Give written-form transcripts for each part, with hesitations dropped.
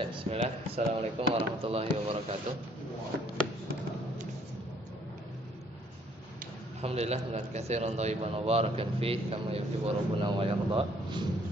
Bismillah. Assalamualaikum warahmatullahi wabarakatuh. Alhamdulillah hamdan katsiran thayyiban mubarakan fih kama yuhibbu rabbuna wa yarda.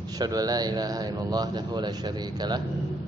Asyhadu an la ilaha illallah wahdahu la syarikalah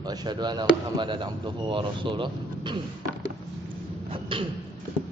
wa asyhadu anna Muhammadan abduhu wa rasuluh.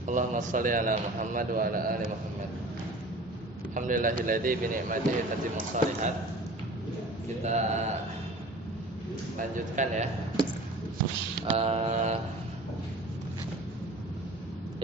Allahumma shalli ala Muhammad wa ala ali Muhammad. Alhamdulillahilladzi bi ni'matihi tatimmus shalihat. Kita lanjutkan ya,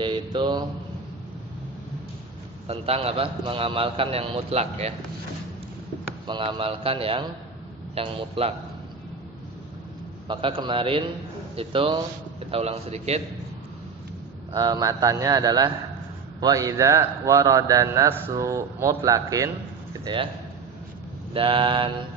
yaitu tentang apa? Mengamalkan yang mutlak ya, mengamalkan yang mutlak. Maka kemarin itu kita ulang sedikit, matanya adalah wa idza warada nasu mutlaqin gitu ya. Dan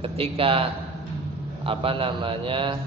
ketika apa namanya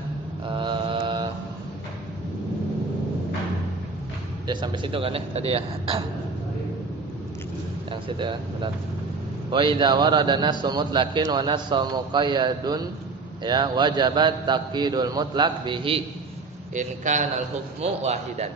ya sampai situ kan ya tadi ya. Yang situ ya, benar. Wa idza warada nasu mutlaqin wa nasu muqayyadun ya wajabat taqidul mutlaq bihi in kana al-hukmu wahidan.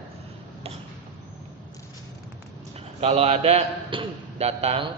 Kalau ada datang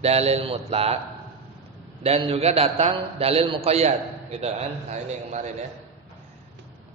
dalil mutlak dan juga datang dalil muqayyad gitu kan. Nah ini kemarin ya.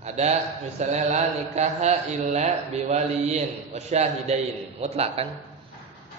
Ada misalnya la nikaha illa biwaliyin wa syahidain, mutlak kan?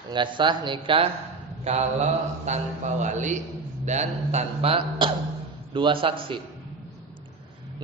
Enggak sah nikah kalau tanpa wali dan tanpa dua saksi.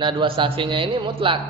Nah, dua saksinya ini mutlak.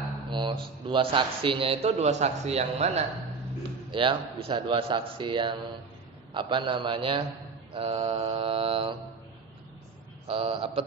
Dua saksinya itu dua saksi yang mana? Ya, bisa dua saksi yang apa namanya?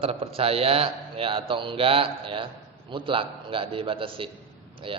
Terpercaya ya atau enggak ya, mutlak, enggak dibatasi ya.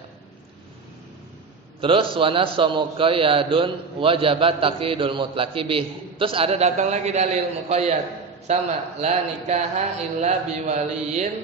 Terus wanasu muqayyadun wajabat taqidul mutlaqi bih. Terus ada datang lagi dalil muqayyad sama la nikaha illa biwaliyin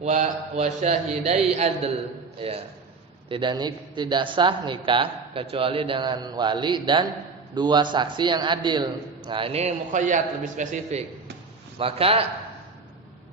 wa syahidai adl ya. Tidak sah nikah kecuali dengan wali dan dua saksi yang adil. Nah, ini muqayyad lebih spesifik. Maka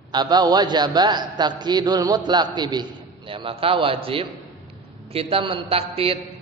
apa wajaba taqidul mutlaqi bih. Ya, maka wajib kita mentakid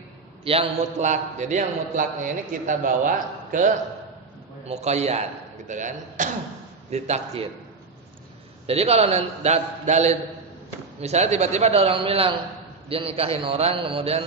yang mutlak. Jadi yang mutlaknya ini kita bawa ke muqayyad gitu kan. Ditakid. Jadi kalau dalil misalnya tiba-tiba ada orang bilang dia nikahin orang, kemudian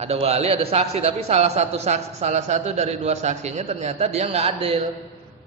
ada wali, ada saksi, tapi salah satu dari dua saksinya ternyata dia nggak adil.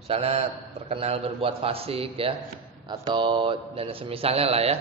Misalnya terkenal berbuat fasik ya, atau dan semisalnya lah ya,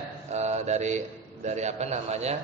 dari apa namanya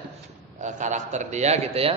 karakter dia gitu ya,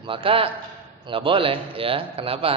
maka nggak boleh ya. Kenapa?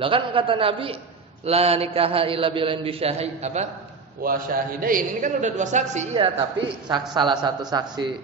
Lah kan kata Nabi la nikaha illa bilain bisyahid apa wa syahidain, ini kan udah dua saksi iya, tapi salah satu saksi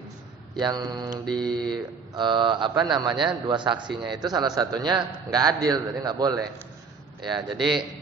yang di apa namanya dua saksinya itu salah satunya nggak adil, berarti nggak boleh ya. Jadi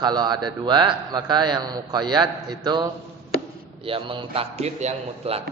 kalau ada dua, maka yang muqayyad itu ya mengtakid yang mutlak.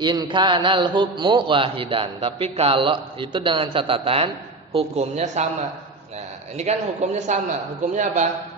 In kanal hukmu wahidan, tapi kalau itu dengan catatan hukumnya sama. Nah, ini kan hukumnya sama. Hukumnya apa?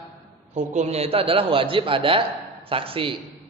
Hukumnya itu adalah wajib ada saksi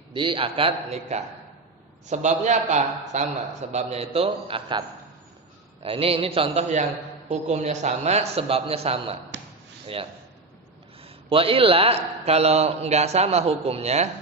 di akad nikah. Sebabnya apa? Sama. Sebabnya itu akad. Nah, ini contoh yang hukumnya sama, sebabnya sama. Ya. Wa illa kalau enggak sama hukumnya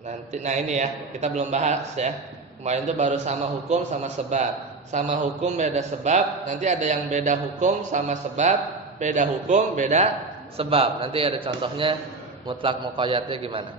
nanti, nah ini ya kita belum bahas ya. Kemarin itu baru sama hukum sama sebab. Sama hukum beda sebab, nanti ada yang beda hukum sama sebab, beda hukum beda sebab. Nanti ada contohnya mutlak muqayyadnya gimana.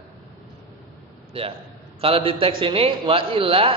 Ya. Kalau di teks ini wa illa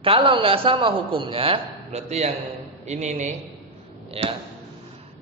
kalau enggak sama hukumnya, berarti yang ini nih ya.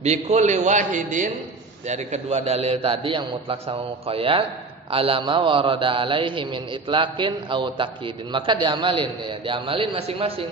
Bikulli wahidin, dari kedua dalil tadi yang mutlak sama muqayyad, alama warada alaihi min itlaqin au taqidin, maka diamalin ya, diamalin masing-masing.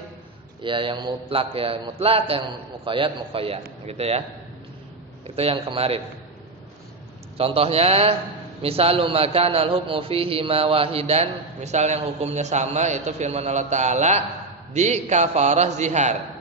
Ya yang mutlak ya mutlak, yang muqayyad muqayyad gitu ya. Itu yang kemarin. Contohnya misalu makanal hukmu fihi ma wahidan, misal yang hukumnya sama itu firman Allah Ta'ala di kafarah zihar.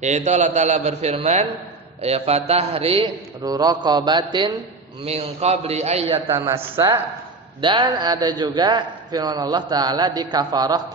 Yaitu Allah Ta'ala berfirman ya fatahri ruraqabatin min qabli ayyatamassa Dan ada juga firman Allah Taala di kafarah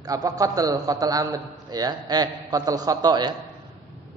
qatl amd ya, qatl khata ya.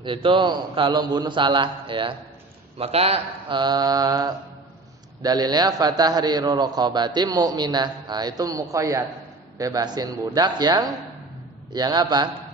Itu kalau bunuh salah ya. Maka dalilnya fatahriru raqabatin mu'minah. Nah, itu muqayyad, bebasin budak yang apa?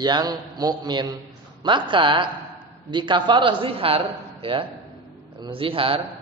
Yang mukmin. Maka di kafarah zihar ya, menzihar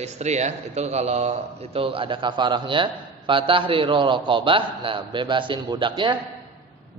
istri ya, itu kalau itu ada kafarahnya fatahriru raqabah. Nah, bebasin budaknya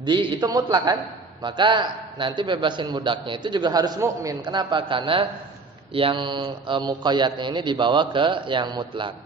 itu mutlak kan? Maka nanti bebasin budaknya itu juga harus mukmin. Kenapa? Karena yang muqayyadnya ini dibawa ke yang mutlak.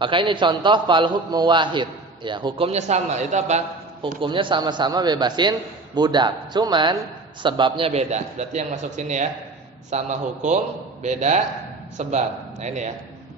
Maka ini contoh fal hukmu wahid. Ya, hukumnya sama. Itu apa? Hukumnya sama-sama bebasin budak. Cuman sebabnya beda. Berarti yang masuk sini ya. Sama hukum, beda sebab. Nah, ini ya.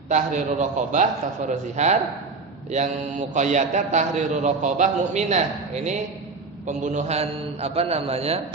Tahriru raqabah kafaru zihar. Yang muqayyadnya tahriru raqabah mukminah. Ini pembunuhan apa namanya?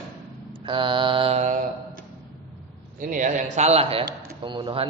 Ini ya yang salah ya, pembunuhan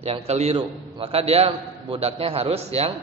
yang keliru. Maka dia budaknya harus yang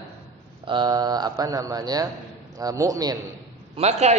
mukmin. Maka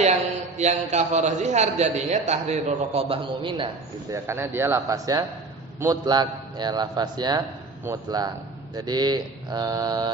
yang kafarah zihar jadinya tahriru raqabah mukminah gitu ya, karena dia lafaznya mutlak ya, lafaznya mutlak. Jadi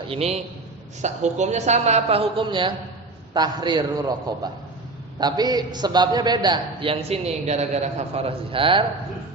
ini hukumnya sama. Apa hukumnya? Tahriru raqabah. Tapi sebabnya beda. Yang sini gara-gara kafarah zihar,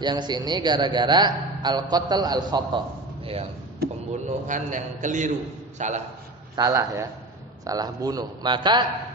yang sini gara-gara al-qatl al-khata. Ya, pembunuhan yang keliru, salah ya. Salah bunuh. Maka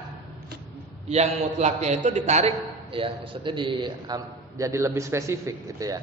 yang mutlaknya itu ditarik ya, maksudnya jadi lebih spesifik gitu ya.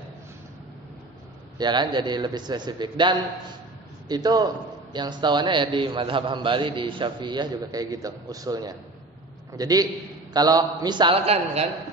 Ya kan, jadi lebih spesifik. Dan itu yang setahuannya ya di mazhab Hambali, di Syafi'iyah juga kayak gitu usulnya. Jadi kalau misalkan kan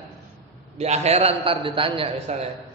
di akhirat ntar ditanya misalnya,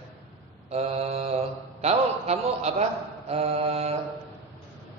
kamu apa?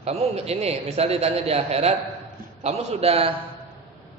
Kamu ini misalnya ditanya di akhirat, kamu sudah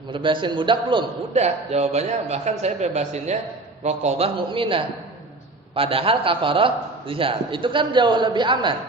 bebasin budak belum? Udah, jawabannya bahkan saya bebasinnya raqabah mukminah. Padahal kafarah zihar. Itu kan jauh lebih aman.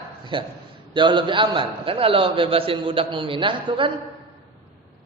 Jauh lebih aman. Kan kalau bebasin budak mukminah itu kan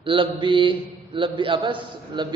lebih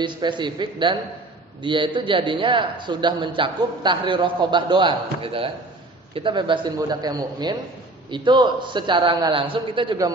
spesifik, dan dia itu jadinya sudah mencakup tahrir raqabah doang gitu kan. Kita bebasin budak yang mukmin, itu secara nggak langsung kita juga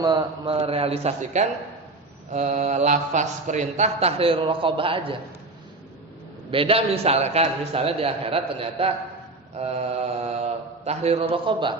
merealisasikan lafaz perintah tahrir raqabah aja. Beda misalnya di akhirat ternyata tahrir raqabah.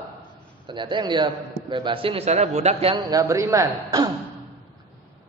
Ternyata yang dia bebasin misalnya budak yang nggak beriman.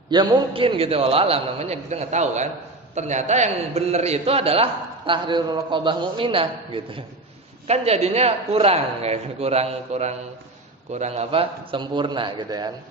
Ya mungkin gitu, walau alam namanya kita nggak tahu kan. Ternyata yang benar itu adalah tahrirul raqabah mukminah gitu. Kan jadinya kurang apa? Sempurna gitu kan.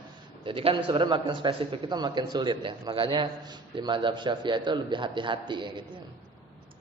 Jadi kan sebenarnya makin spesifik itu makin sulit ya. Makanya di mazhab Syafi'i itu lebih hati-hati ya gitu.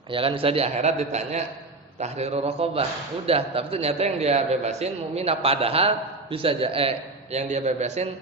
Ya kan, bisa di akhirat ditanya tahrirul raqabah, udah, tapi ternyata yang dia bebasin mukminah, padahal bisa aja yang dia bebasin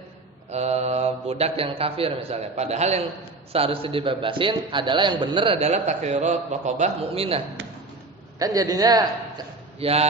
budak yang kafir misalnya, padahal yang seharusnya dibebasin adalah yang benar adalah tahrirul raqabah mukminah. Kan jadinya ya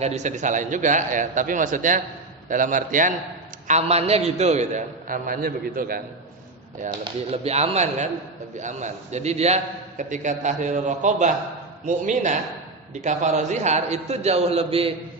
nggak bisa disalahin juga ya, tapi maksudnya dalam artian amannya gitu ya, amannya begitu kan ya, lebih aman kan, lebih aman. Jadi dia ketika tahrirul raqabah mukminah di kafarah zihar itu jauh lebih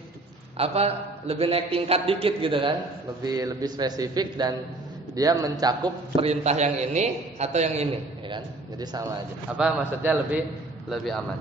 lebih naik tingkat dikit gitu kan, lebih spesifik, dan dia mencakup perintah yang ini atau yang ini ya kan, jadi sama aja. Maksudnya lebih aman.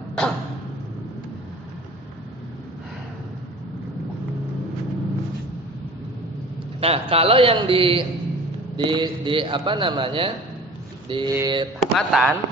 Nah, kalau yang di matan,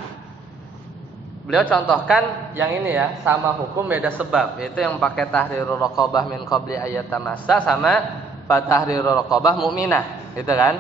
beliau contohkan yang ini ya, sama hukum beda sebab, yaitu yang pakai tahrirul raqabah min qabli ayatamassa sama fatahrirul raqabah mukminah gitu kan.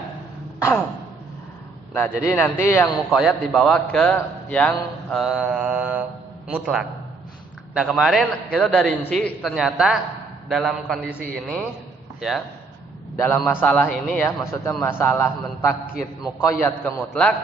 Nah, jadi nanti yang muqayyad dibawa ke yang mutlak. Nah, kemarin kita udah rinci, ternyata dalam kondisi ini ya, dalam masalah ini ya, maksudnya masalah mentakkid muqayyad ke mutlak,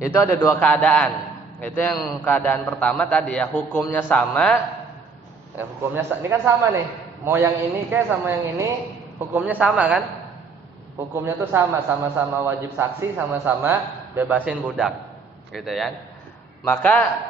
itu ada dua keadaan. Itu yang keadaan pertama tadi ya, hukumnya sama. Ya, ini kan sama nih. Mau yang ini kayak sama yang ini, hukumnya sama kan? hukumnya tuh sama-sama wajib saksi, sama-sama bebasin budak, gitu ya. Maka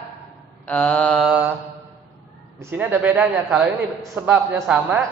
di sini ada bedanya. Kalau ini sebabnya sama,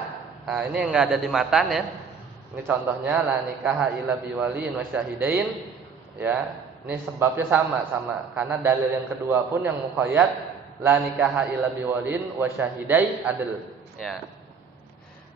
nah ini yang nggak ada di matan ya. Ini contohnya la nikaha illa biwaliin wa syahidain, ya. Ini sebabnya sama karena dalil yang kedua pun yang muqayyad la nikaha illa biwaliin wa syahidai adl, ya.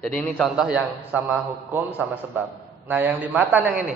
Jadi ini contoh yang sama hukum sama sebab. Nah, yang di matan yang ini.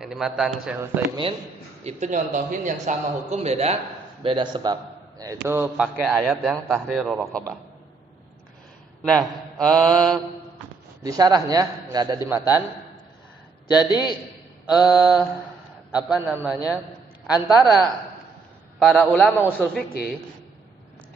Yang di matan Syekh Utsaimin itu nyontohin yang sama hukum beda sebab. Yaitu pakai ayat yang tahrirur raqabah. Nah, di syarahnya enggak ada di matan. Jadi antara para ulama usul fikih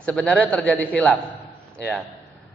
sebenarnya terjadi khilaf, ya.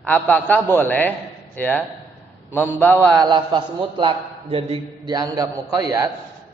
Apakah boleh, ya, membawa lafaz mutlak jadi dianggap muqayyad,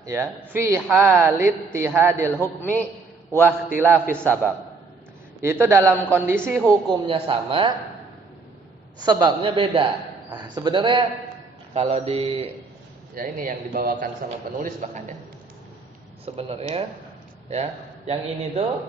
ya, fi halit tihadil hukmi wa ikhtilafis sabab. Itu dalam kondisi hukumnya sama, sebabnya beda. Nah, sebenarnya kalau ya ini yang dibawakan sama penulis bahkan ya. Sebenarnya ya, yang ini tuh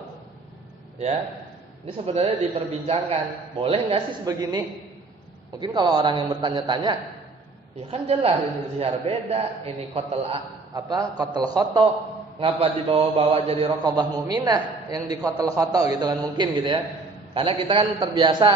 ya, ini sebenarnya diperbincangkan, boleh nggak sih sebegini? Mungkin kalau orang yang bertanya-tanya, ya kan jelas ini zihar beda, ini kotel khoto, ngapa dibawa-bawa jadi raqabah mukminah yang di kotel khoto gitu kan, mungkin gitu ya. Karena kita kan terbiasa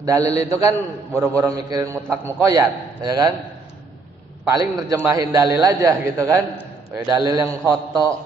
dalil itu kan boro-boro mikirin mutlak muqayyad, ya kan? Paling nerjemahin dalil aja gitu kan. Dalil yang kotel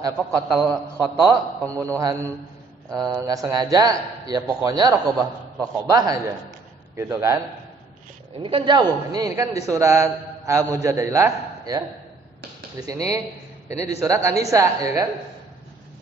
khoto, pembunuhan nggak sengaja, ya pokoknya raqabah aja. Gitu kan? Ini kan jauh. Ini kan di surat Al-Mujadilah, ya. Di sini ini di surat An-Nisa, ya kan?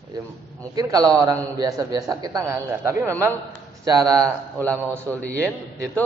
Ya, mungkin kalau orang biasa-biasa kita nggak, tapi memang secara ulama usuliyin itu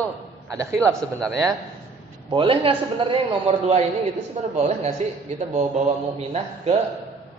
ada khilaf sebenarnya. Boleh nggak sebenarnya yang nomor 2 ini gitu, sebenarnya boleh nggak sih kita bawa mu'minah ke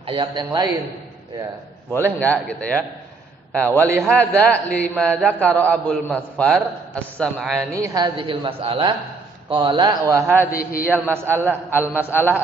ayat yang lain, ya. Boleh nggak gitu ya? Nah, walihada lima dzakara Abul Mazfar As-Sam'ani hadhil mas'alah qala wa hadhihi al-mas'alah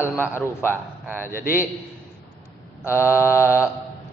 al-ma'rufah. Nah, jadi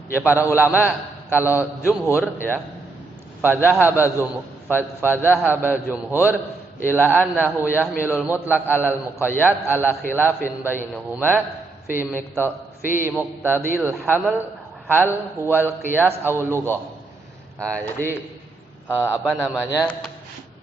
ya para ulama kalau jumhur ya fadzahaba jumhur ila annahu yahmilul mutlaq 'alal muqayyad 'ala khilafin bainahuma fi muqtadil hal huwal qiyas aw lughah. Nah, jadi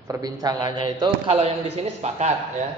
perbincangannya itu kalau yang di sini sepakat ya.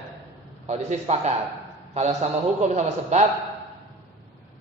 Kalau di sini sepakat. Kalau sama hukum sama sebab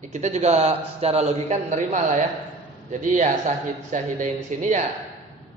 kita juga secara logika nerima lah ya. Jadi ya syahidain di sini ya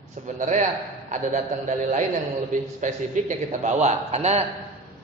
sebenarnya ada datang dalil lain yang lebih spesifik ya kita bawa. Karena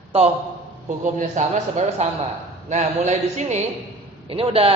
toh hukumnya sama, sebabnya sama. Nah, mulai di sini ini udah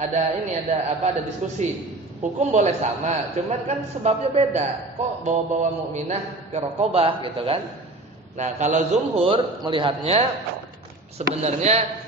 ada diskusi. Hukum boleh sama, cuman kan sebabnya beda. Kok bawa mukminah ke raqabah gitu kan? Nah, kalau jumhur melihatnya sebenarnya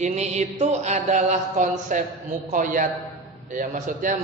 ini itu adalah konsep muqayyad, ya, maksudnya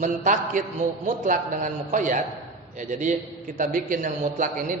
mentakid mutlak dengan muqayyad. Ya, jadi kita bikin yang mutlak ini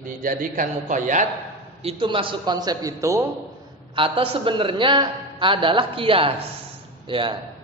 dijadikan muqayyad, itu masuk konsep itu, atau sebenarnya adalah kias. Ya.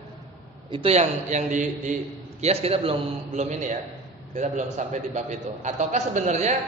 Itu yang di kias kita belum ini ya. Kita belum sampai di bab itu. Ataukah sebenarnya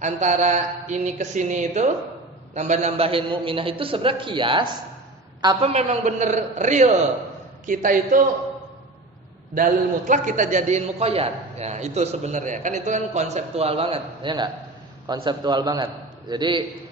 antara ini ke sini itu nambah-nambahin mukminah itu sebenarnya kias, apa memang bener real kita itu dalil mutlak kita jadiin muqayyad. Ya, itu sebenarnya. Kan itu kan konseptual banget, ya enggak? Konseptual banget. Jadi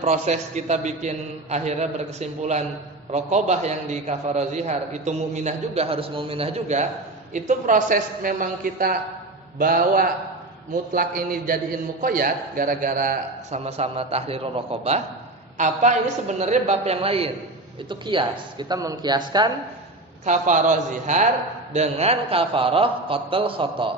proses kita bikin akhirnya berkesimpulan raqabah yang di kafarah zihar itu mukminah juga, harus mukminah juga. Itu proses memang kita bawa mutlak ini jadiin muqayyad gara-gara sama-sama tahrirur raqabah. Apa ini sebenarnya bab yang lain? Itu kias. Kita mengkiaskan kafarah zihar dengan kafarah qatl khata.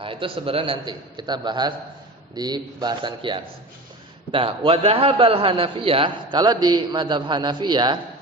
Nah, itu sebenarnya nanti kita bahas di bahasan kias. Nah, wa dhahabal Hanafiyah, kalau di mazhab Hanafiyah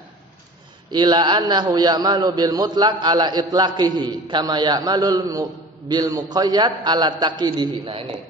ila annahu ya'malu bil mutlaq ala itlaqihi kama ya'malul bil muqayyad ala taqidihi. Nah, ini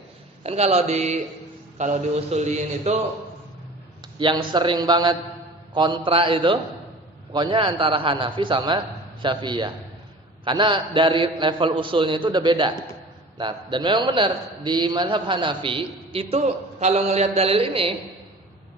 Kan kalau di usulin itu yang sering banget kontra itu pokoknya antara Hanafi sama Syafi'iyah. Karena dari level usulnya itu udah beda. Nah, dan memang benar di mazhab Hanafi itu kalau ngelihat dalil ini,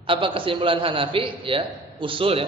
apa kesimpulan Hanafi ya? Usul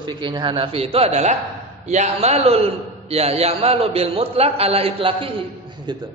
fikihnya Hanafi itu adalah ya'malu bil mutlaq ala itlaqihi gitu.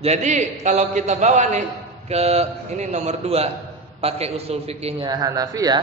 Jadi kalau kita bawa nih ke ini nomor 2 pakai usul fikihnya Hanafiyah,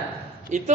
itu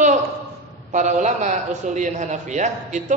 para ulama usuliyin Hanafiyah itu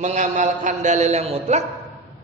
mengamalkan dalil yang mutlak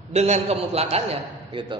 dengan kemutlakannya gitu.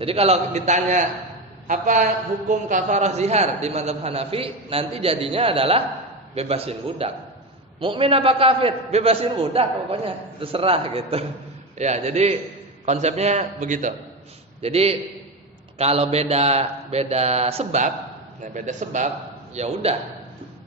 Jadi kalau ditanya apa hukum kafarah zihar di mazhab Hanafi, nanti jadinya adalah bebasin budak. Mukmin apa kafir? Bebasin budak pokoknya, terserah gitu. Ya, jadi konsepnya begitu. Jadi kalau beda sebab, ya udah.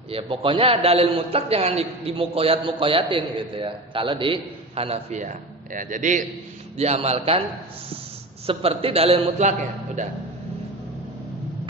Ya pokoknya dalil mutlak jangan dimukoyatin gitu ya. Kalau di Hanafiyah, ya jadi diamalkan seperti dalil mutlaknya, udah.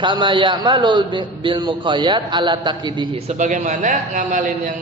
Kama ya'malul bil muqayyad ala taqidihi. Sebagaimana ngamalin yang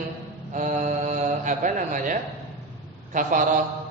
kafarah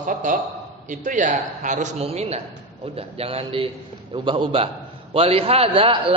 khoto itu ya harus mukminah. Udah, jangan diubah-ubah. Walihada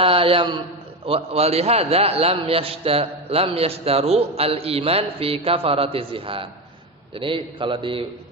lam yashtaru al-iman fi kafarati zihar. Jadi kalau di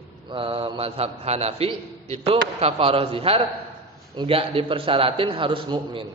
mazhab Hanafi itu kafarah zihar enggak dipersyaratin harus mukmin.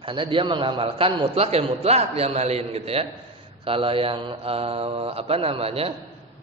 Karena dia mengamalkan mutlak diamalin gitu ya. Kalau yang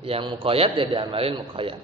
yang muqayyad ya diamalin muqayyad.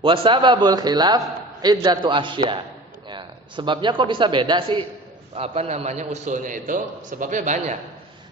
Wasababul khilaf iddatu asya. Ya, sebabnya kok bisa beda sih usulnya itu? Sebabnya banyak.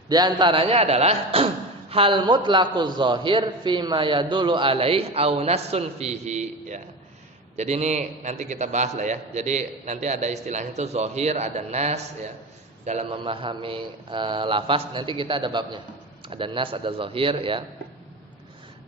Di antaranya adalah hal mutlaquz zahir fi ma yadullu alaih au nassun fihi ya. Jadi ini nanti kita bahas lah ya. Jadi nanti ada istilahnya itu zahir, ada nas ya. Dalam memahami lafaz nanti kita ada babnya. Ada nas, ada zahir ya.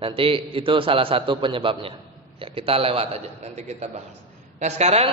Nanti itu salah satu penyebabnya. Ya, kita lewat aja, nanti kita bahas. Nah, sekarang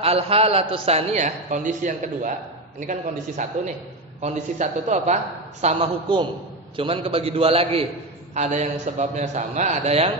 al-halatus saniyah, kondisi yang kedua. Ini kan kondisi 1 nih. Kondisi 1 itu apa? Sama hukum. Cuman kebagi 2 lagi. Ada yang sebabnya sama, ada yang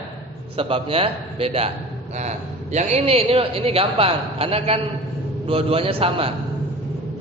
sebabnya beda. Nah, yang ini gampang karena kan dua-duanya sama.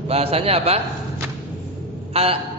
Bahasanya apa?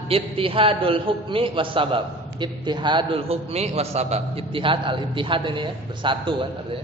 Ittihadul hukmi was sabab. Ittihadul hukmi was sabab. Al-ittihad ini ya, bersatu kan artinya.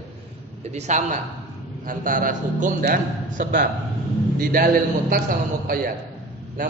Jadi sama antara hukum dan sebab di dalil mutlak sama muqayyad. Nah,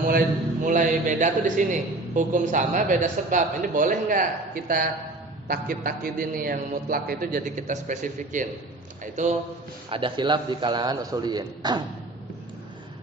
mulai beda tuh di sini. Hukum sama, beda sebab. Ini boleh enggak kita takkid ini yang mutlak itu jadi kita spesifikin. Nah, itu ada khilaf di kalangan usuliyin.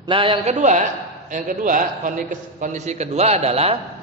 Nah, yang kedua, kondisi kedua adalah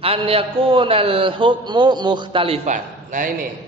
an yakunal hukmu mukhtalifan. Nah, ini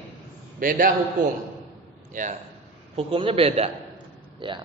beda hukum. Ya. Hukumnya beda. Ya.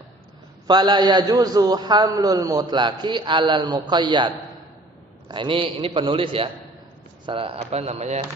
Fala yajuzu hamlul mutlaqi 'alal muqayyad. Nah, ini penulis ya.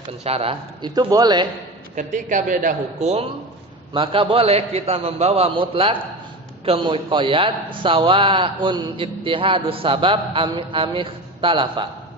Pensyarah. Itu boleh ketika beda hukum, maka boleh kita membawa mutlak ke muqayyad sawaun ittihadus sabab amikhtalafa.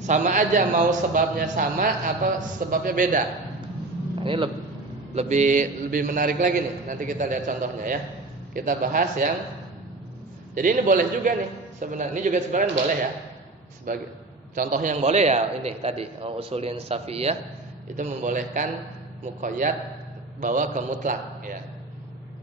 Sama aja mau sebabnya sama apa sebabnya beda. Ini lebih menarik lagi nih. Nanti kita lihat contohnya ya. Kita bahas yang. Jadi ini boleh juga nih sebenarnya. Ini juga sebenarnya boleh ya. Sebagai contoh yang boleh ya ini tadi usulin Syafi'iyah itu membolehkan muqayyad bawa ke mutlak ya.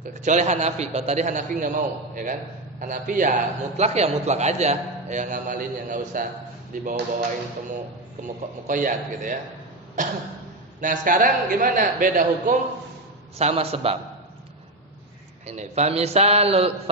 Kecuali Hanafi. Kalau tadi Hanafi nggak mau ya kan. Hanafi ya mutlak aja ya ngamalinnya nggak usah dibawa-bawain ke muqayyad gitu ya. Nah, sekarang gimana? Beda hukum sama sebab. Ini famithalu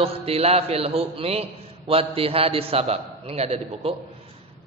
ikhtilafil hukmi wa ittihadis sabab. Ini enggak ada di buku.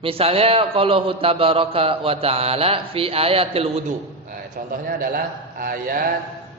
Misalnya qaulhu tabaraka wa ta'ala fi ayatil wudu. Nah, contohnya adalah ayat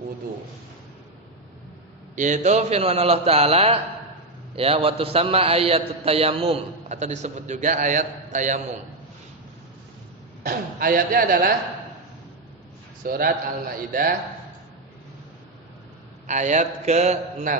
wudu. Yaitu firman Allah Ta'ala ya, wa tusamma ayatut tayammum atau disebut juga ayat tayammum. Ayatnya adalah surat Al-Maidah ayat ke-6.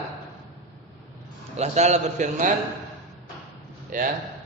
Allah Ta'ala berfirman, ya,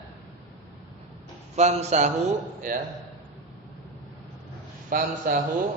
famsahu, ya, famsahu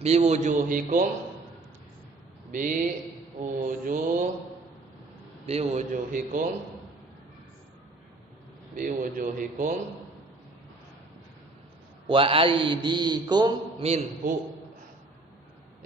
biwujuhikum biwujuhikum wa aydikum minhu,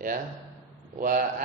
ya, wa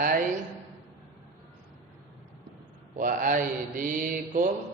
aydikum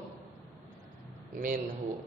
minhu,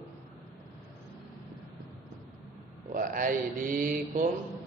wa aydikum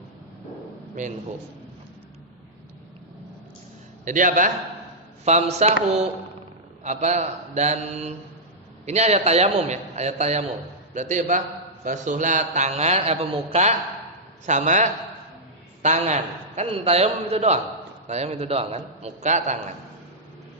minhu. Jadi apa? Famsahu apa, dan ini ayat tayamum ya, ayat tayamum. Berarti apa? Basuhlah tangan, muka sama tangan. Kan tayamum itu doang. Tayamum itu doang kan? Muka, tangan.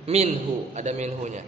Minhu, ada minhunya.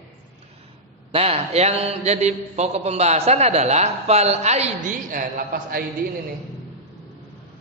Nah, yang jadi pokok pembahasan adalah fal aidi, lapas aidi ini nih.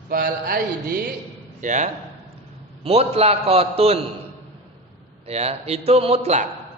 Fal aidi, ya, mutlaqatun. Ya, itu mutlak.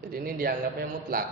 Jadi ini dianggapnya mutlak.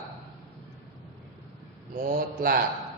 Mutlak.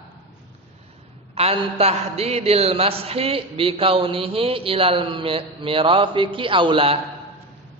Antahdidil mashi bikaunihi ilal mirafiqi aula.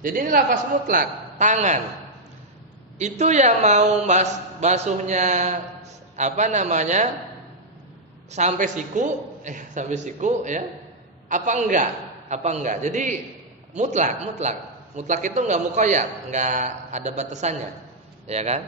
Jadi ini lafaz mutlak, tangan. Itu yang mau basuhnya sampai siku, ya. Apa enggak? Jadi mutlak. Mutlak itu enggak muqayyad, enggak ada batasannya. Ya kan?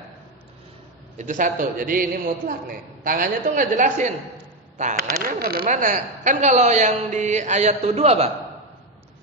Itu satu. Jadi ini mutlak nih. Tangannya tuh enggak jelasin. Tangannya sampai mana? Kan kalau yang di ayat 7 apa?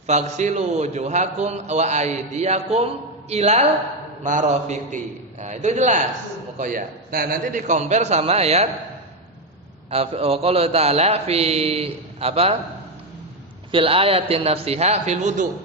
Faghsilu wujuhakum wa aydiyakum ilal marafiqi. Nah, itu jelas muqayyad. Nah, nanti di-compare sama ayat qala ta'ala fil ayatin nafsiha fil wudu.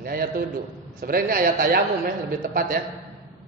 Ini ayat wudu. Sebenarnya ini ayat tayamum ya, lebih tepat ya.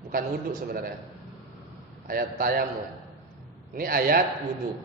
Bukan wudu sebenarnya. Ayat tayamum. Ini ayat wudu.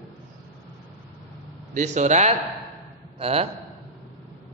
Di surat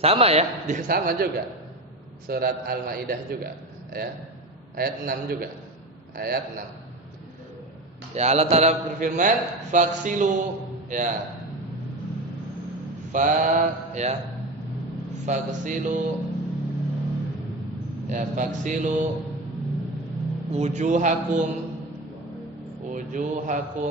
sama ya, dia sama juga. Surat Al-Maidah juga, ya. Ayat 6 juga. Ayat 6. Ya, Allah Ta'ala berfirman, faghsilu, ya. Faghsilu wujuhakum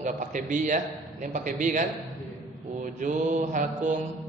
enggak pakai bi ya. Ini pakai bi kan? Wujuhakum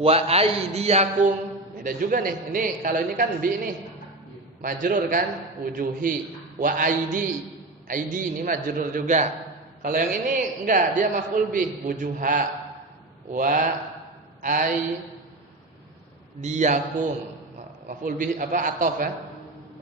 wa aydiyakum. Beda juga nih. Ini kalau ini kan bi nih. Majrur kan? Wujuhi wa aidi. Aidi ini majrur juga. Kalau yang ini enggak, dia maf'ul bih. Wujuha wa aydiyakum. Maf'ul bih atof ya.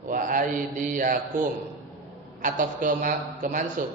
Wa aydiyakum. Atof ke mansub.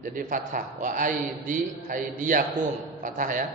Jadi fathah. Wa aydiyakum, fathah ya.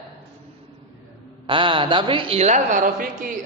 Tapi ilal marafiqi.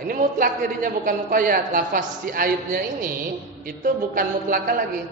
Ini mutlak jadinya, bukan muqayyad. Lafaz si aidnya ini itu bukan mutlakan lagi.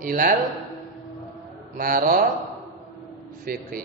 Ilal marafiqi.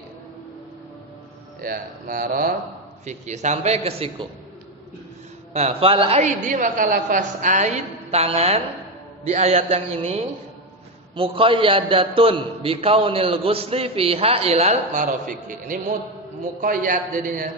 Ya, marafiqi sampai ke siku. Nah, fal aidi, maka lafaz aid tangan di ayat yang ini muqayyadatun bikaunil ghusli fiha ilal marafiqi. Ini muqayyad jadinya.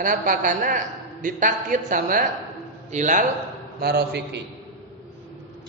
Kenapa? Karena ditakkid sama ilal marafiqi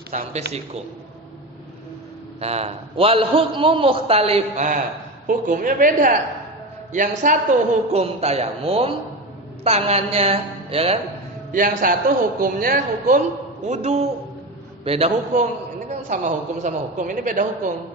sampai siku. Nah, wal hukmu mukhtalif. Hukumnya beda. Yang satu hukum tayamum tangannya, ya kan? Yang satu hukumnya hukum wudu. Beda hukum. Ini kan sama hukum, ini beda hukum.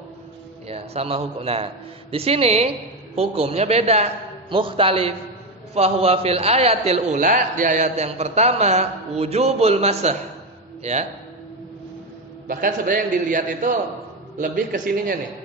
Ya, sama hukum. Nah, di sini hukumnya beda, mukhtalif. Fahuwa fil ayatil ula, di ayat yang pertama wujubul masah. Ya. Bahkan sebenarnya yang dilihat itu lebih ke sininya nih.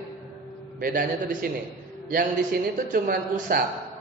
Bedanya tuh di sini. Yang di sini tuh cuman usap.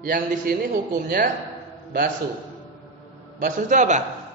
Yang di sini hukumnya basuh. Basuh itu apa?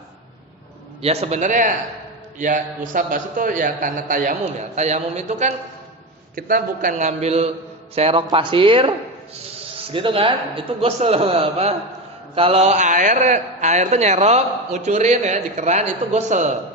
Ya sebenarnya ya usap basuh tuh ya karena tayamum ya. Tayamum itu kan kita bukan ngambil serok pasir, gitu kan? Itu gosel apa? Kalau air tuh nyerok, ngucurin ya di keran itu gosel.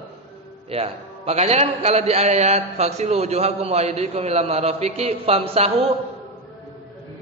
Ya. Makanya kan kalau di ayat faksilu wujuhakum wa aydikum ila marafiqi famsahu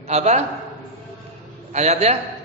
apa? Ayatnya?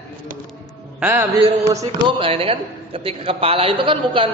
Birusikum. Nah, ini kan ketika kepala itu kan bukan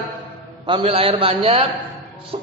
ambil air banyak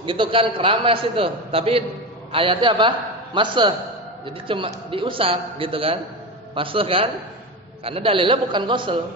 gitu kan keramas itu. Tapi ayatnya apa? Masah. Jadi cuma diusap gitu kan. Masah kan? Karena dalilnya bukan gosel.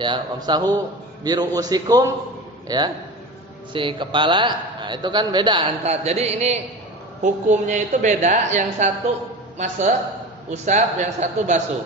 Ya, famsahu birusikum ya. Si kepala, nah itu kan beda antara. Jadi ini hukumnya itu beda, yang satu masah, usap, yang satu basuh.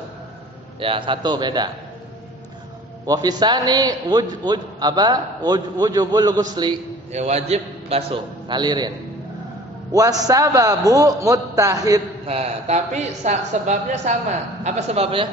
Ya, satu beda. Wa fisani wujubul ghusli, ya wajib basuh, ngalirin. Wasababu muttahid. Nah, tapi sebabnya sama. Apa sebabnya?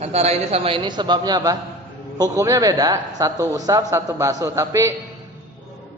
Antara ini sama ini sebabnya apa? Hukumnya beda, satu usap, satu basuh, tapi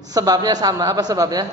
sebabnya sama. Apa sebabnya?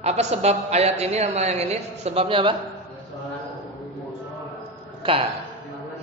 Apa sebab ayat ini sama yang ini? Sebabnya apa?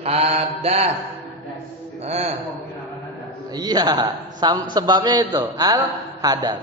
Hadas. Nah, iya, sebabnya itu hadas.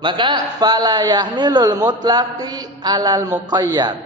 Maka fala yahmilul mutlaqi alal muqayyad.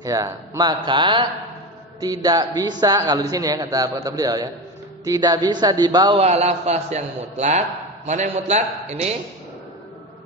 Ya, maka tidak bisa kalau di sini ya kata beliau ya. Tidak bisa dibawa lafaz yang mutlak. Mana yang mutlak? Ini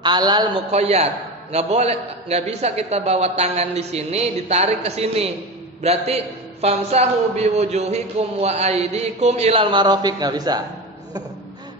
alal muqayyad. Enggak bisa kita bawa tangan di sini ditarik ke sini. Berarti famsahu biwujuhikum wa aydikum ilal marafiq, enggak bisa.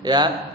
Ya.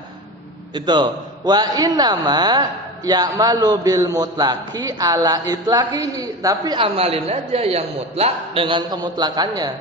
Itu. Wa innama ya'malu bil mutlaqi ala itlaqihi, tapi amalin aja yang mutlak dengan kemutlakannya,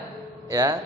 ya.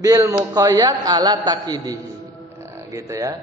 Bil muqayyad ala taqidihi. Nah, gitu ya.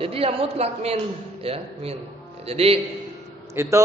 Jadi yang mutlak min, ya, min. Jadi itu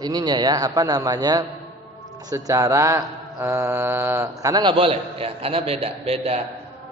ininya ya, apa namanya? Secara karena nggak boleh, ya, karena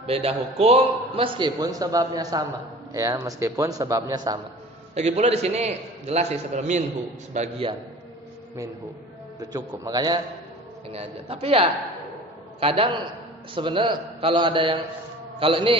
beda hukum meskipun sebabnya sama, ya, meskipun sebabnya sama. Lagi pula di sini jelas sih sebenarnya minhu sebagian, minhu itu cukup, makanya ini aja. Tapi ya kadang sebenarnya kalau ini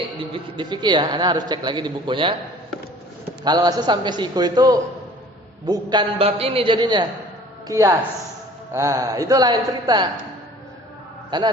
di fikih ya, Anda harus cek lagi di bukunya. Kalau asal sampai siku itu bukan bab ini jadinya kias. Nah, itu lain cerita. Karena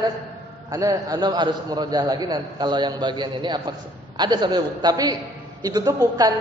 anda harus merojah lagi nanti kalau yang bagian ini apa ada sampai tapi itu tuh bukan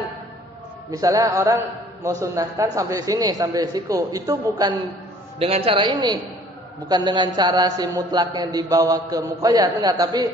misalnya orang mau sunahkan sampai sini sampai siku, itu bukan dengan cara ini, bukan dengan cara si mutlaknya dibawa ke muqayyad, enggak, tapi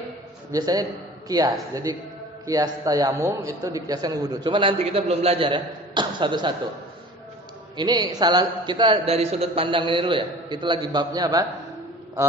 biasanya kias. Jadi kias tayamum itu dikiaskan wudu. Cuma nanti kita belum belajar ya satu-satu. Ini salah kita dari sudut pandang ini dulu ya. Kita lagi babnya apa?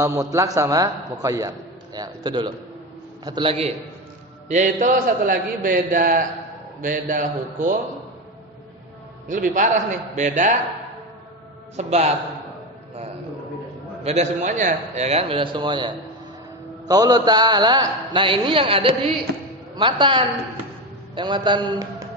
Mutlak sama muqayyad. Ya, itu dulu. Satu lagi. Yaitu satu lagi beda hukum. Ini lebih parah nih, beda sebab. Nah, beda semuanya, ya kan? Beda semuanya. Qaulu ta'ala, nah ini yang ada di matan. Yang matan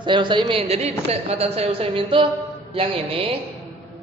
Syekh Utsaimin. Jadi di matan Syekh Utsaimin tuh yang ini,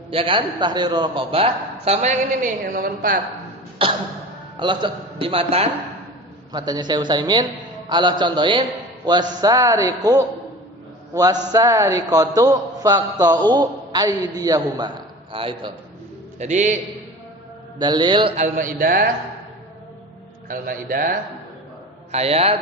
ya kan? Tahrirul Raqabah sama yang ini nih, yang nomor 4. Allah di matanya Syekh Utsaimin, Allah contohin wasariqatu faqta'u aydiyahuma. Nah, itu. Jadi dalil Al-Maidah ayat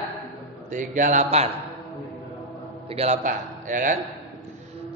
38, ya kan?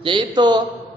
Yaitu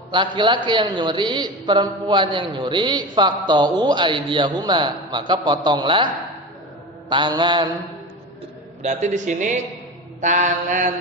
laki-laki yang nyuri, perempuan yang nyuri, faqta'u aydiyahuma, maka potonglah tangan. Berarti di sini tangan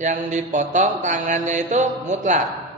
yang dipotong tangannya itu mutlak.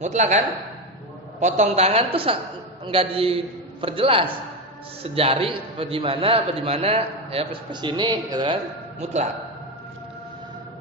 Mutlak kan? Potong tangan tuh enggak diperjelas. Sejari bagaimana ya ke sini gitu kan? Mutlak.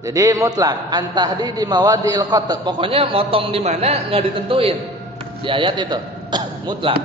Jadi mutlak antahdi di mawadil qat'. Pokoknya motong di mana enggak ditentuin. Di ayat itu mutlak.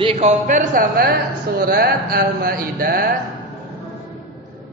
Di compare sama surat Al-Maidah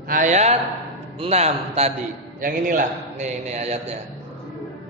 ayat 6 tadi. Yang inilah, nih ayatnya.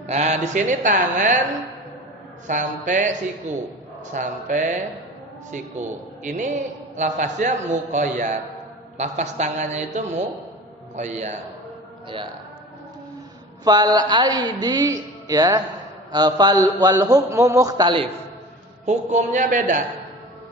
Nah, di sini tangan sampai siku, sampai siku. Ini lafaznya muqayyad. Lafaz tangannya itu muqayyad. Ya. Fal aidi ya, fal wal hukmu mukhtalif. Hukumnya beda.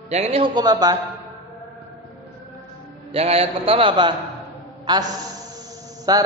Yang ini hukum apa? Yang ayat pertama apa? As-sariqah,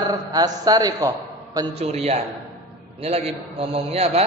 pencurian. Ini lagi ngomongnya apa?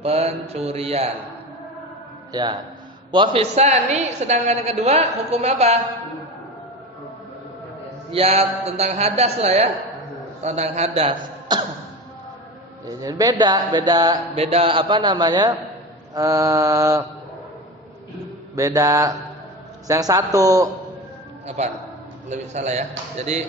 Pencurian. Ya. Wa fisani, sedangkan yang kedua hukum apa? Ya tentang hadas lah ya. Tentang hadas. Ini beda apa namanya? Beda. Yang satu apa? Lebih salah ya. Jadi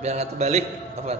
biar nggak terbalik apa?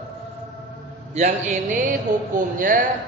Yang ini hukumnya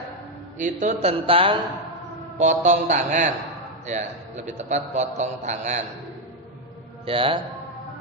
itu tentang potong tangan, ya lebih tepat potong tangan, ya.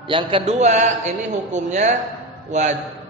Yang kedua ini hukumnya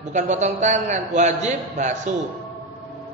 bukan potong tangan, wajib basuh,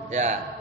ya.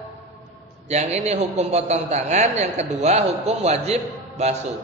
Yang ini hukum potong tangan, yang kedua hukum wajib basuh.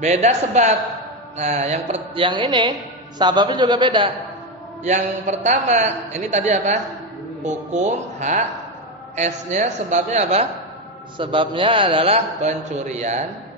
Beda sebab. Nah, yang ini sebabnya juga beda. Yang pertama, ini tadi apa? Hukum hak, S-nya sebabnya apa? Sebabnya adalah pencurian.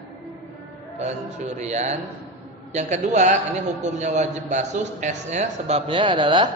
Pencurian. Yang kedua, ini hukumnya wajib basuh, S-nya sebabnya adalah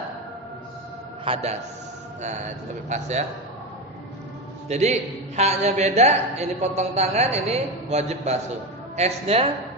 hadas. Nah, itu lebih pas ya. Jadi, haknya beda, ini potong tangan, ini wajib basuh. S-nya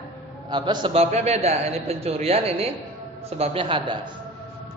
apa sebabnya beda, ini pencurian, ini sebabnya hadas.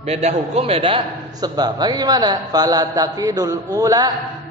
Beda hukum, beda sebab. Lagi gimana? Fala taqidul ula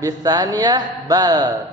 bisaniyah bal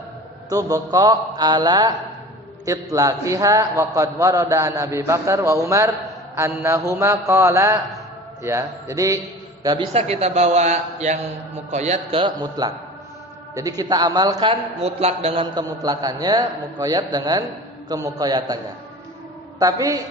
tubqa ala itlaqiha wa qad warada an Abi Bakar wa Umar annahuma qala, ya. Jadi enggak bisa kita bawa yang muqayyad ke mutlak. Jadi kita amalkan mutlak dengan kemutlakannya, muqayyad dengan kemuqayyatannya. Tapi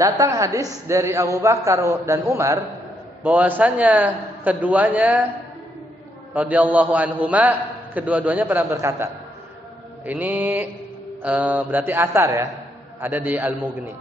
datang hadis dari Abu Bakar dan Umar bahwasanya keduanya radhiyallahu anhuma, kedua-duanya pernah berkata. Ini berarti asar ya, ada di Al-Mughni.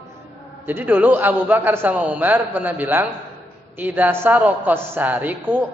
Jadi dulu Abu Bakar sama Umar pernah bilang, idza saraqas sariqu,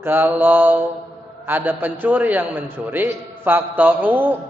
kalau ada pencuri yang mencuri, faqta'u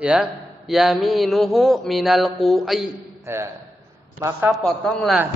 ya yaminuhu minal qu'i. Ya. Maka potonglah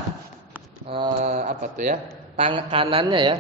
apa tuh ya? Tangan kanannya ya.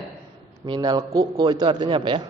Minal ku itu artinya apa ya?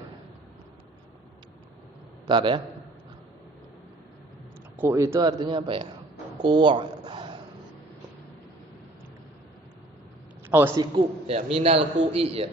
Bentar ya. Ku itu artinya apa ya? Ku. Oh, siku ya, minal qu'i ya.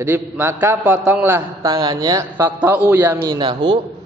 Jadi maka potonglah tangannya, faqta'u yaminahu.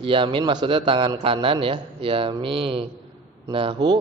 Yamin maksudnya tangan kanan ya. Yaminahu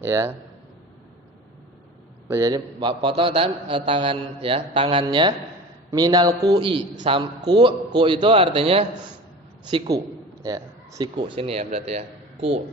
ya. Jadi potong tangan ya, tangannya minal qu'i. Ku itu artinya siku ya. Siku sini ya berarti ya. Ku.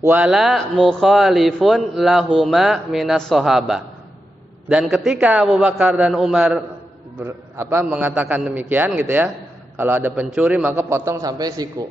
Wala mukhalifun lahuma minas sahabah. Dan ketika Abu Bakar dan Umar mengatakan demikian gitu ya, kalau ada pencuri maka potong sampai siku.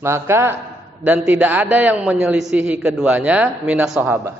Maka dan tidak ada yang menyelisihi keduanya minas sahabah,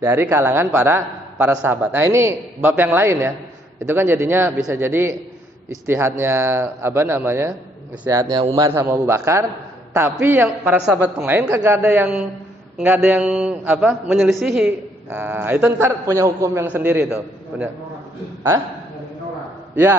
dari kalangan para sahabat. Nah, ini bab yang lain ya. Itu kan jadinya bisa jadi istihadnya istihadnya Umar sama Abu Bakar, tapi yang para sahabat yang lain kagak ada yang menyelisihi. Nah, itu ntar punya hukum yang sendiri tuh. Punya. Hah? Ya,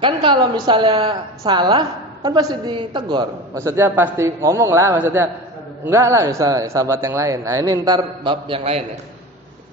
kan kalau misalnya salah kan pasti ditegur. Maksudnya pasti ngomong lah, maksudnya enggak lah misalnya sahabat yang lain. Nah, ini ntar bab yang lain ya.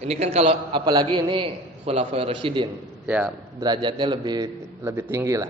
Ini kan kalau apalagi ini khulafaur rasyidin, ya derajatnya lebih tinggi lah.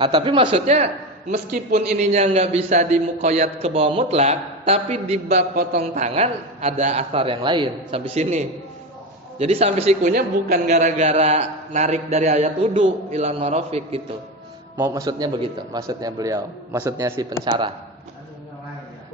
Nah, tapi maksudnya meskipun ininya nggak bisa dimuqayyad ke bawah mutlak, tapi di bab potong tangan ada asar yang lain sampai sini. Jadi sampai sikunya bukan gara-gara narik dari ayat wudu ilan marofik gitu. Maksudnya begitu, maksudnya beliau, maksudnya si pensyarah.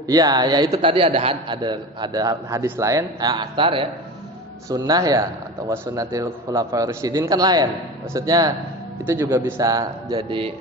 Ya itu tadi ada hadis lain, asar ya, sunnah ya, atau wasunnatil khulafaur rasyidin kan lain. Maksudnya itu juga bisa jadi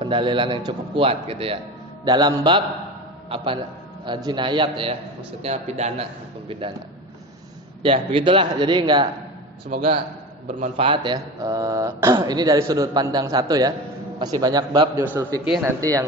pendalilan yang cukup kuat gitu ya. Dalam bab jinayat ya, maksudnya pidana, hukum pidana. Ya, begitulah. Jadi semoga bermanfaat ya. Ini dari sudut pandang satu ya. Masih banyak bab di usul fikih nanti yang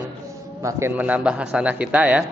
makin menambah hasanah kita ya.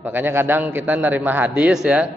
Makanya kadang kita nerima hadis ya,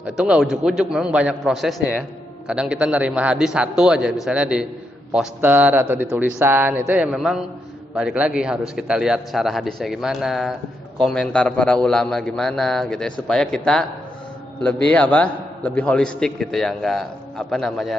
itu nggak ujuk-ujuk, memang banyak prosesnya ya. Kadang kita nerima hadis satu aja, misalnya di poster atau di tulisan, itu ya memang balik lagi harus kita lihat cara hadisnya gimana, komentar para ulama gimana gitu ya, supaya kita lebih holistik gitu ya, nggak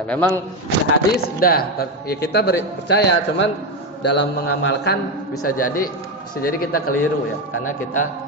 memang hadis udah ya kita percaya, cuman dalam mengamalkan bisa jadi kita keliru ya, karena kita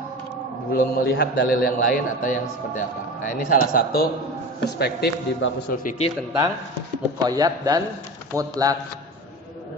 belum melihat dalil yang lain atau yang seperti apa. Nah, ini salah satu perspektif di bab usul fikih tentang muqayyad dan mutlak.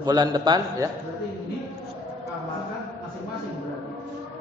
Bulan depan ya.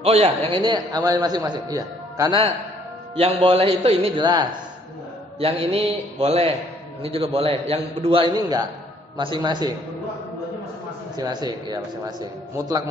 Oh ya, yang ini amal masing-masing. Iya. Karena yang boleh itu ini jelas. Yang ini boleh, ini juga boleh. Yang kedua ini enggak, masing-masing. Masing-masing, iya masing-masing. Mutlak,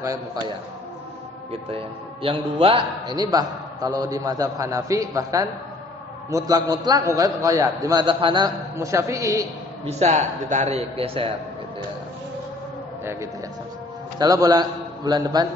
muqayyad. Gitu ya. Yang dua ini kalau di mazhab Hanafi bahkan mutlak, muqayyad. Di mazhab Syafi'i bisa ditarik, geser gitu ya. Ya gitu ya. Kalau bulan depan,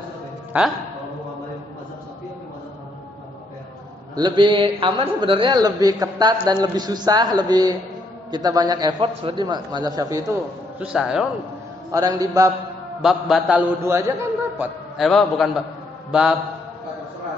lebih aman sebenarnya, lebih ketat dan lebih susah, lebih kita banyak effort. Seperti mazhab Syafi'i itu susah. Orang di bab batal wudu aja kan repot. Bukan bab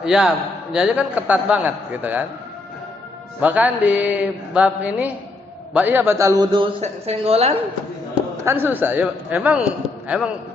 ya, jadi kan ketat banget gitu kan. Bahkan di bab ini batal wudu senggolan kan susah. Ya, emang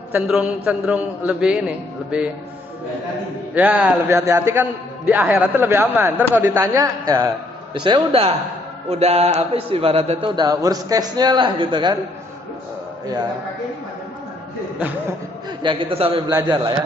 cenderung lebih lebih hati-hati kan, di akhirat itu lebih aman. Ntar kalau ditanya ya saya udah ibaratnya itu udah worst case-nya lah gitu kan. Ya. Ya kita sampai belajar lah ya,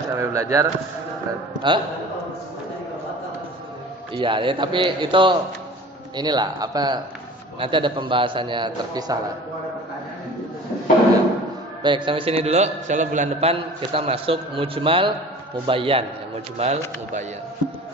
Iya, ya, tapi itu inilah nanti ada pembahasannya terpisah lah. Ya. Baik, sampai sini dulu. Insyaallah bulan depan kita masuk mujmal mubayyan.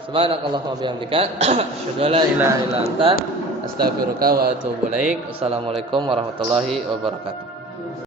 Subhanakallahumma wa bihamdika asyhadu an la ilaha illa anta astaghfiruka wa atubu ilaik. Assalamualaikum warahmatullahi wabarakatuh.